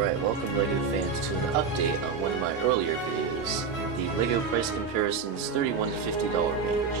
Alright, welcome LEGO fans to an update on one of my earlier videos, the LEGO price comparisons $31 to $50 range.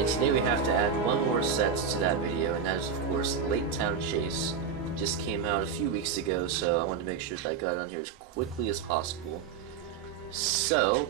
And today we have to add one more set to that video, and that is of course Lake Town Chase. It just came out a few weeks ago, so I wanted to make sure that I got it on here as quickly as possible. So,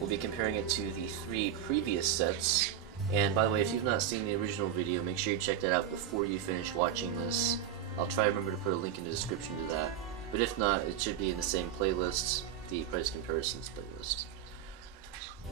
we'll be comparing it to the three previous sets. And by the way, if you've not seen the original video, make sure you check that out before you finish watching this. I'll try to remember to put a link in the description to that. But if not, it should be in the same playlist, the price comparisons playlist.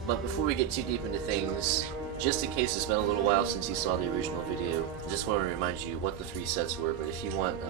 But before we get too deep into things, just in case it's been a little while since you saw the original video, I just want to remind you what the three sets were. But if you want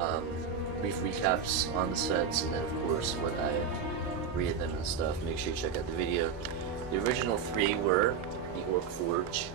brief recaps on the sets, and then of course what I rated them and stuff, make sure you check out the video. The original three were the Orc Forge,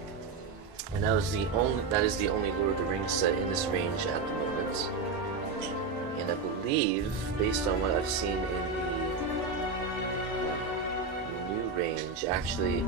and that is the only Lord of the Rings set in this range at the moment. And I believe, based on what I've seen in the new range, actually,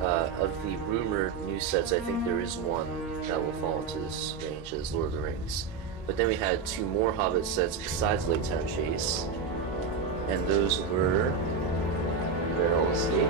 of the rumored new sets, I think there is one that will fall into this range as Lord of the Rings. But then we had two more Hobbit sets besides Lake Town Chase, and those were Barrel Escape,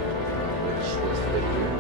which was Victor,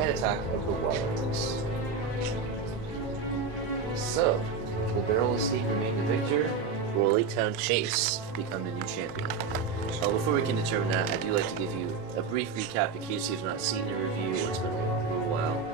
and Attack of the Wildlings. So, will Barrel Escape remain the victor, or will Lake Town Chase become the new champion? Before we can determine that, I do like to give you a brief recap in case you've not seen the review or it's been a little while.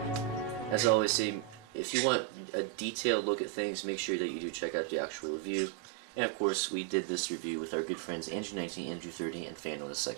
As I always say, if you want a detailed look at things, make sure that you do check out the actual review. And of course, we did this review with our good friends Andrew19, Andrew30, and Fan2.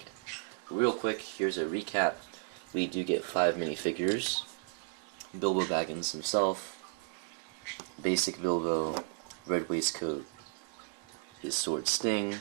Real quick, here's a recap. We do get 5 minifigures. Bilbo Baggins himself, basic Bilbo, red waistcoat, his sword Sting,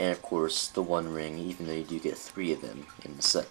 and of course the One Ring, even though you do get 3 of them in the set.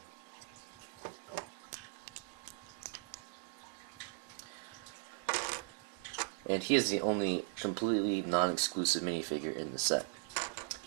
And he is the only completely non-exclusive minifigure in the set.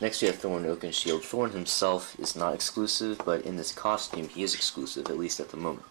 Next we have Thorn, Oakenshield. Thorn himself is not exclusive, but in this costume he is exclusive, at least at the moment.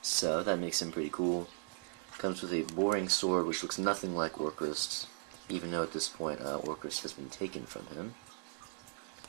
So that makes him pretty cool. Comes with a boring sword which looks nothing like Orcrist's, even though at this point Orcrist has been taken from him.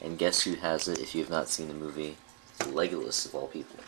And guess who has it if you have not seen the movie? Legolas, of all people.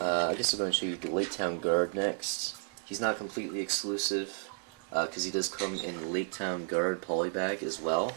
I guess I'm going to show you the Lake Town Guard next. He's not completely exclusive, because he does come in Lake Town Guard polybag as well.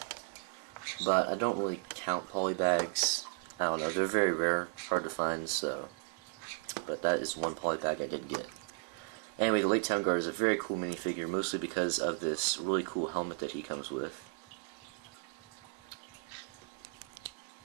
But I don't really count polybags. I don't know, they're very rare, hard to find, so... But that is one polybag I did get. Anyway, the Lake Town Guard is a very cool minifigure, mostly because of this really cool helmet that he comes with.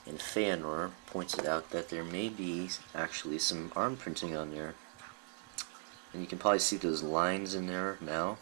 And Feanor pointed out that there may be actually some arm printing on there. And you can probably see those lines in there now.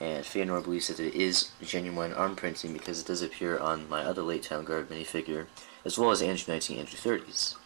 And Feanor believes that it is genuine arm printing because it does appear on my other Lake Town Guard minifigure, as well as Andrew19, Andrew30's.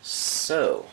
So,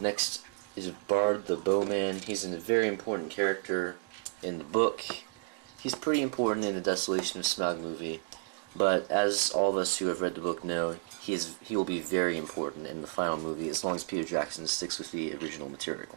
next is Bard the Bowman. He's a very important character in the book. He's pretty important in the Desolation of Smaug movie, but as all of us who have read the book know, he will be very important in the final movie as long as Peter Jackson sticks with the original material.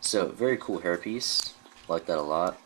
So, very cool hairpiece. Like that a lot.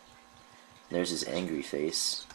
There's his angry face.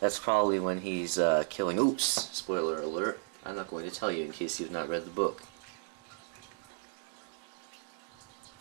That's probably when he's killing... Oops! Spoiler alert. I'm not going to tell you in case you've not read the book.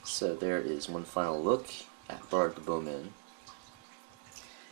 So there is one final look at Bard the Bowman.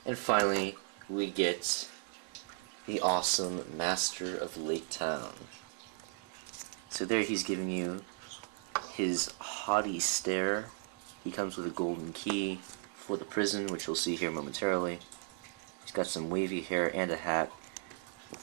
And finally, we get the awesome Master of Lake Town. So there he's giving you his haughty stare. He comes with a golden key for the prison, which you'll see here momentarily. He's got some wavy hair and a hat.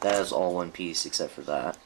That is all one piece except for that.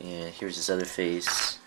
And here's his other face,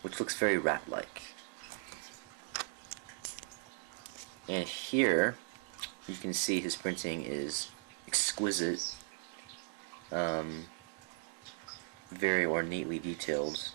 which looks very rat-like. And here, you can see his printing is exquisite. Very ornately detailed,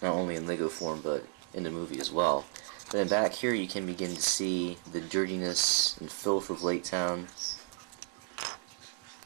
not only in Lego form, but in the movie as well. But then back here you can begin to see the dirtiness and filth of Lake Town,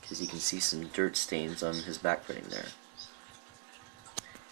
because you can see some dirt stains on his back printing there.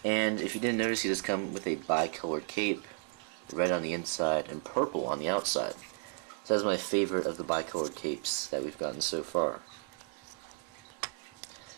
And if you didn't notice, he does come with a bi-colored cape, red on the inside and purple on the outside. So that's my favorite of the bi-colored capes that we've gotten so far.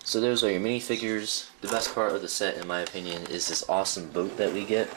So those are your minifigures. The best part of the set, in my opinion, is this awesome boat that we get.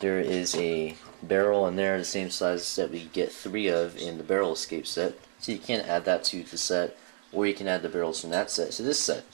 There is a barrel in there, the same size that we get 3 of in the Barrel Escape set. So you can add that to the set, or you can add the barrels from that set to this set.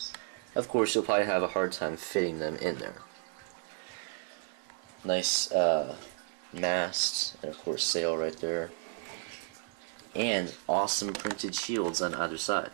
Of course, you'll probably have a hard time fitting them in there. Nice mast, and of course sail right there. And awesome printed shields on either side.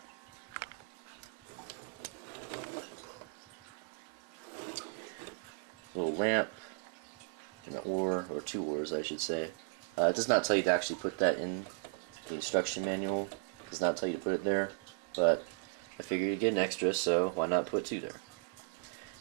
Little lamp, and an oar, or 2 oars I should say. It does not tell you to actually put that in the instruction manual. It does not tell you to put it there, but I figured you'd get an extra, so why not put 2 there.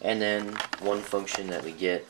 And then one function that we get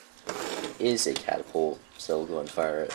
is a catapult, so we'll go and fire it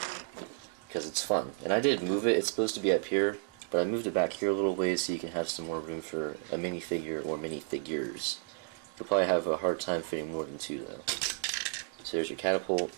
because it's fun. And I did move it. It's supposed to be up here, but I moved it back here a little ways so you can have some more room for a minifigure or minifigures. You'll probably have a hard time fitting more than 2 though. So there's your catapult,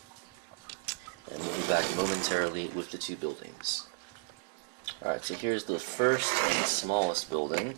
and we'll be back momentarily with the 2 buildings. Alright, so here's the first and smallest building.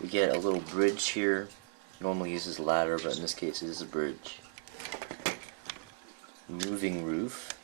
We get a little bridge here. Normally uses a ladder, but in this case it is a bridge. Moving roof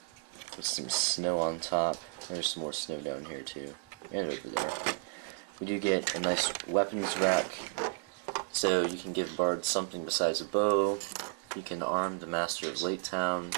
with some snow on top. There's some more snow down here too, and over there. We do get a nice weapons rack, so you can give Bard something besides a bow. You can arm the Master of Lake Town.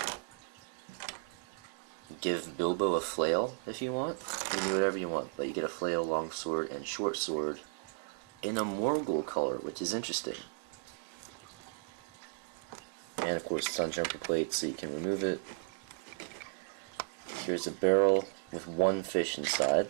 Give Bilbo a flail if you want. You can do whatever you want, but you get a flail, long sword, and short sword in a Morgul color, which is interesting. And of course it's on jumper plate, so you can remove it. Here's a barrel with 1 fish inside.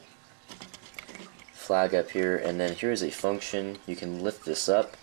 Flag up here, and then here's a function. You can lift this up,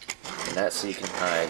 and that's so you can hide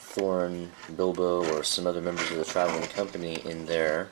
Thorin, Bilbo, or some other members of the traveling company in there.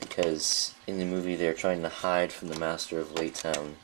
Because in the movie they're trying to hide from the Master of Lake Town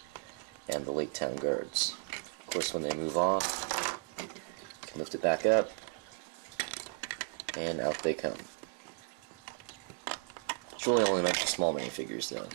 and the Lake Town guards. Of course, when they move off, you can lift it back up, and out they come. It's really only meant for small minifigures though.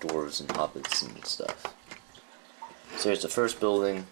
Dwarves and hobbits and stuff. So here's the first building,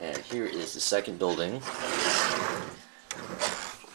and here is the second building.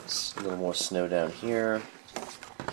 It's a little more snow down here.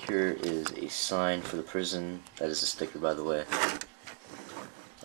Here is a sign for the prison. That is a sticker, by the way.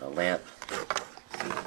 A lamp.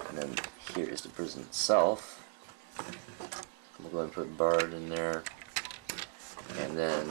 And then here is the prison itself. We'll go ahead and put Bard in there. And then,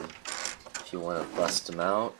if you want to bust them out,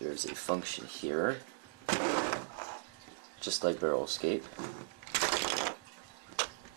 there's a function here. Just like Barrel Escape.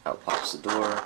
Out pops the door,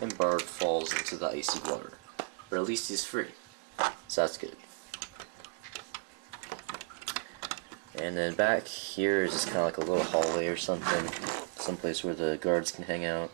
and Bard falls into the icy water. But at least he's free. So that's good. And then back here is just kind of like a little hallway or something. Someplace where the guards can hang out.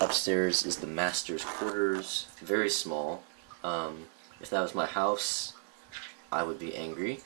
Upstairs is the Master's quarters. Very small. If that was my house, I would be angry.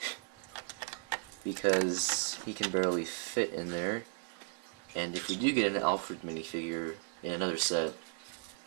Because he can barely fit in there. And if we do get an Alfred minifigure in another set,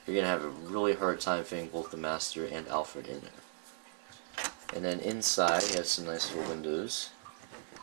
you're going to have a really hard time fitting both the Master and Alfred in there. And then inside, you have some nice little windows,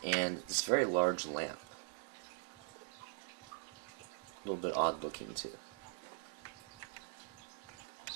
and this very large lamp. A little bit odd looking too.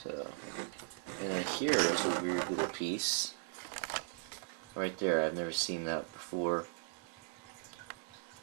So, and then here is a weird little piece. Right there, I've never seen that before.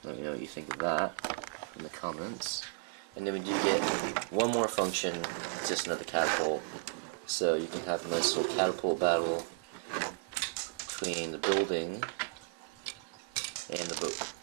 Let me know what you think of that in the comments. And then we do get one more function, just another catapult. So you can have a nice little catapult battle between the building and the boat.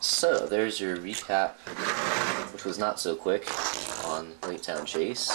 So there's your recap, which was not so quick, on Lake Town Chase.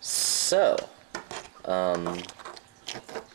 So,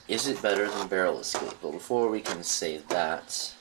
is it better than Barrel Escape? But before we can say that,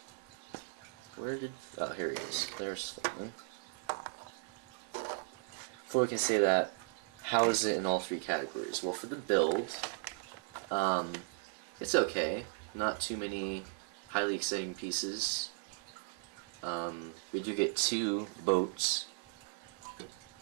oh, here he is. There's Thorin. Before we can say that, how is it in all 3 categories? Well, for the build, it's okay. Not too many highly exciting pieces. We do get 2 boats.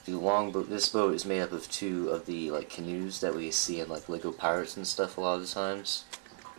The long boat. This boat is made up of 2 of the like canoes that we see in like Lego Pirates and stuff a lot of the times.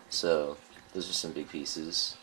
So those are some big pieces.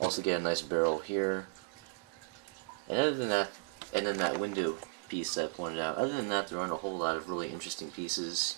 Also get a nice barrel here. And other than that, and then that window piece that I pointed out. Other than that, there aren't a whole lot of really interesting pieces,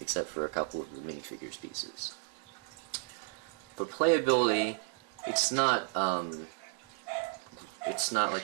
except for a couple of the minifigures pieces. For playability, it's not like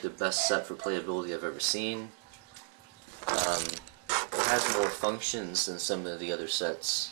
the best set for playability I've ever seen. It has more functions than some of the other sets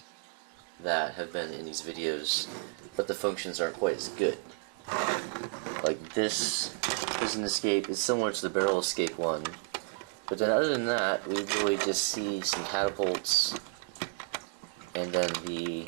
that have been in these videos, but the functions aren't quite as good. Like this prison escape is similar to the barrel escape one, but then other than that, we really just see some catapults, and then the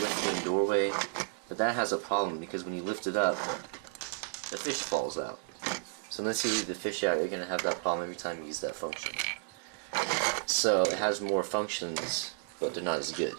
lifting doorway. But that has a problem because when you lift it up, the fish falls out. So unless you leave the fish out, you're going to have that problem every time you use that function. So it has more functions, but they're not as good.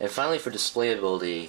And finally, for displayability,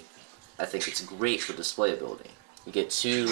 I think it's great for displayability. You get 2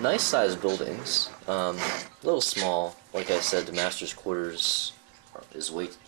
nice sized buildings, a little small. Like I said, the master's quarters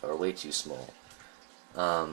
are way too small. I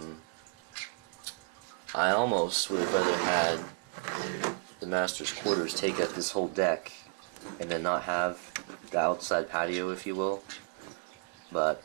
almost would have rather had the master's quarters take up this whole deck and then not have the outside patio, if you will. But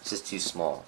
it's just too small.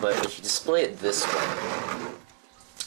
But if you display it this way,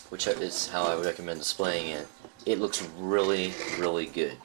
which is how I would recommend displaying it, it looks really, really good.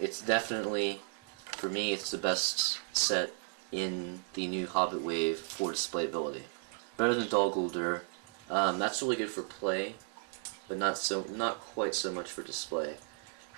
It's definitely, for me, it's the best set in the new Hobbit wave for displayability. Better than Dol Guldur. That's really good for play, but not quite so much for display.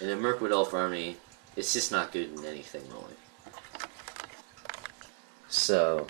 And in Mirkwood Elf Army, it's just not good in anything really. So,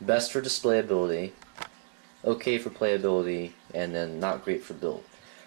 best for displayability, okay for playability, and then not great for build.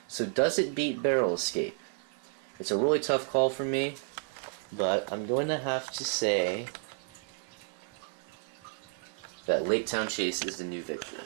So does it beat Barrel Escape? It's a really tough call for me, but I'm going to have to say that Lake Town Chase is the new victor.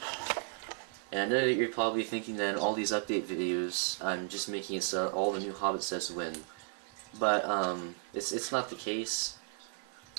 And I know that you're probably thinking that in all these update videos, I'm just making it so all the new Hobbit sets win. But it's not the case.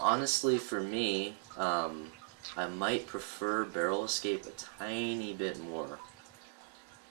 Honestly, for me, I might prefer Barrel Escape a tiny bit more.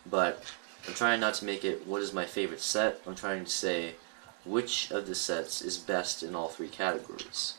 But I'm trying not to make it what is my favorite set. I'm trying to say which of the sets is best in all 3 categories.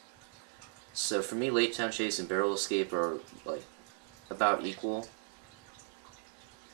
So for me, Lake Town Chase and Barrel Escape are like about equal.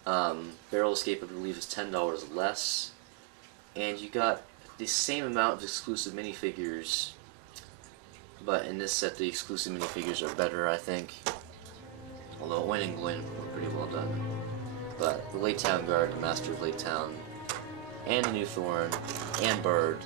Barrel Escape, I believe, is $10 less, and you got the same amount of exclusive minifigures, but in this set the exclusive minifigures are better, I think. Although Win and Gwyn were pretty well done. But the Lake Town Guard, the Master of Lake Town, and the New Thorn, and Bird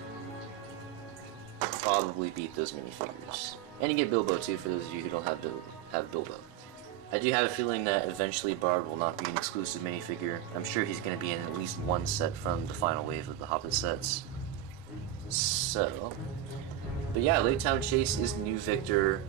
probably beat those minifigures. And you get Bilbo too, for those of you who don't have Bilbo. I do have a feeling that eventually Bard will not be an exclusive minifigure. I'm sure he's going to be in at least one set from the final wave of the Hobbit sets. So, but yeah, Lake Town Chase is the new victor,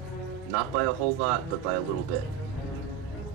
not by a whole lot, but by a little bit.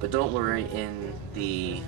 But don't worry, in the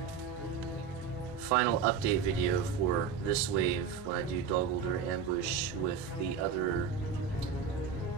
final update video for this wave, when I do Dol Guldur Ambush with the other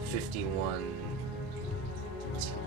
51...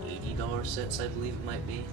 $80 sets, I believe it might be.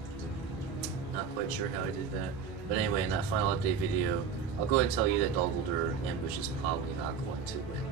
Not quite sure how I did that. But anyway, in that final update video, I'll go ahead and tell you that Dol Guldur Ambush is probably not going to win.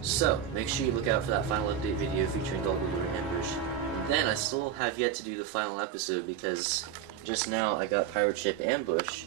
So, make sure you look out for that final update video featuring Dol Guldur Ambush. And then, I still have yet to do the final episode because just now I got Pirate Ship Ambush.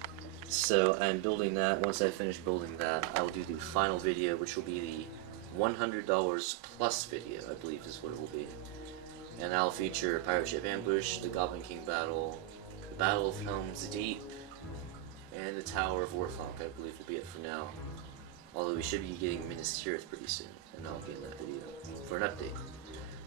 So, I'm building that. Once I finish building that, I will do the final video, which will be the $100 plus video, I believe is what it will be. And that'll feature Pirate Ship Ambush, the Goblin King battle, the Battle of Helm's Deep, and the Tower of Orthanc, I believe will be it for now. Although we should be getting Minas Tirith pretty soon, and I'll be in that video for an update.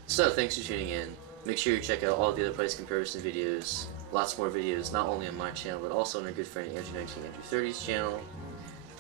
So, thanks for tuning in. Make sure you check out all the other price comparison videos. Lots more videos, not only on my channel, but also on our good friend Andrew19, Andrew30's channel.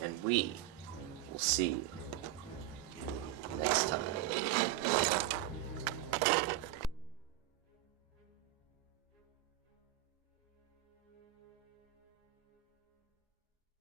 And we will see you